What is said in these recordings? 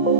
Bumper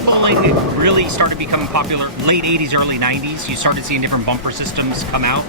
bowling really started becoming popular late 80s, early 90s. You started seeing different bumper systems come out.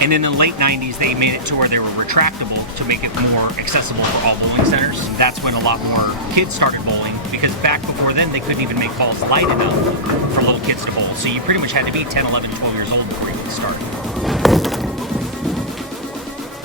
And in the late 90s, they made it to where they were retractable to make it more accessible for all bowling centers. And that's when a lot more kids started bowling, because back before then, they couldn't even make balls light enough for little kids to bowl. So you pretty much had to be 10, 11, 12 years old before you could start.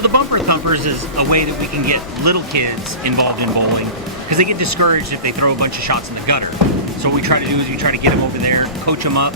The bumper thumpers is a way that we can get little kids involved in bowling, because they get discouraged if they throw a bunch of shots in the gutter. So what we try to do is we try to get them over there, coach them up,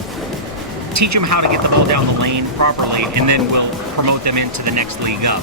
teach them how to get the ball down the lane properly, and then we'll promote them into the next league up.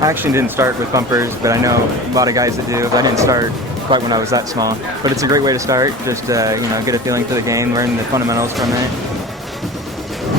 I actually didn't start with bumpers, but I know a lot of guys that do. I didn't start quite when I was that small, but it's a great way to start. Just get a feeling for the game, learn the fundamentals from it.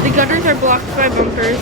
The gutters are blocked by bumpers,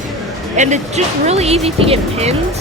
and it's just really easy to get pins.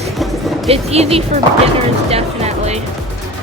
It's easy for beginners, definitely.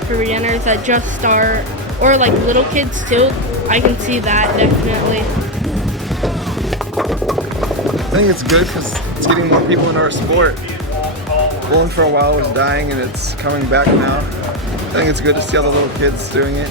For beginners that just start, or like little kids too. I can see that, definitely. I think it's good because it's getting more people into our sport. Bowling for a while was dying and it's coming back now. I think it's good to see all the little kids doing it.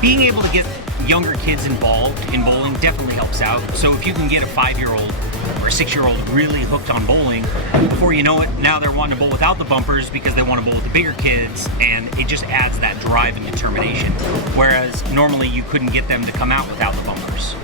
Being able to get younger kids involved in bowling definitely helps out. So if you can get a 5-year-old or a 6-year-old really hooked on bowling, before you know it, now they're wanting to bowl without the bumpers because they want to bowl with the bigger kids, and it just adds that drive and determination. Whereas normally you couldn't get them to come out without the bumpers.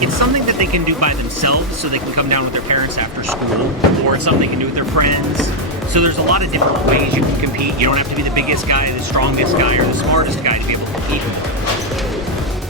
It's something that they can do by themselves, so they can come down with their parents after school, or it's something they can do with their friends. So there's a lot of different ways you can compete. You don't have to be the biggest guy, the strongest guy, or the smartest guy to be able to compete.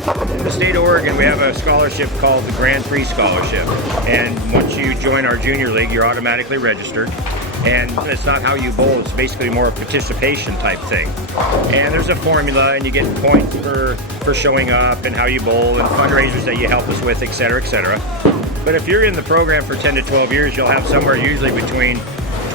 In the state of Oregon, we have a scholarship called the Grand Prix Scholarship. And once you join our junior league, you're automatically registered. And it's not how you bowl, it's basically more a participation type thing. And there's a formula, and you get points for showing up and how you bowl and fundraisers that you help us with, et cetera, et cetera. But if you're in the program for 10 to 12 years, you'll have somewhere usually between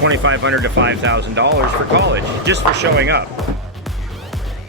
$2,500 to $5,000 for college, just for showing up.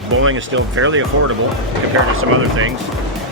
Bowling is still fairly affordable compared to some other things,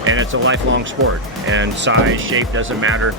and it's a lifelong sport, and size, shape doesn't matter.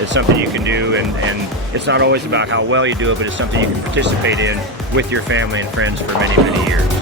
It's something you can do, and it's not always about how well you do it, but it's something you can participate in with your family and friends for many, many years.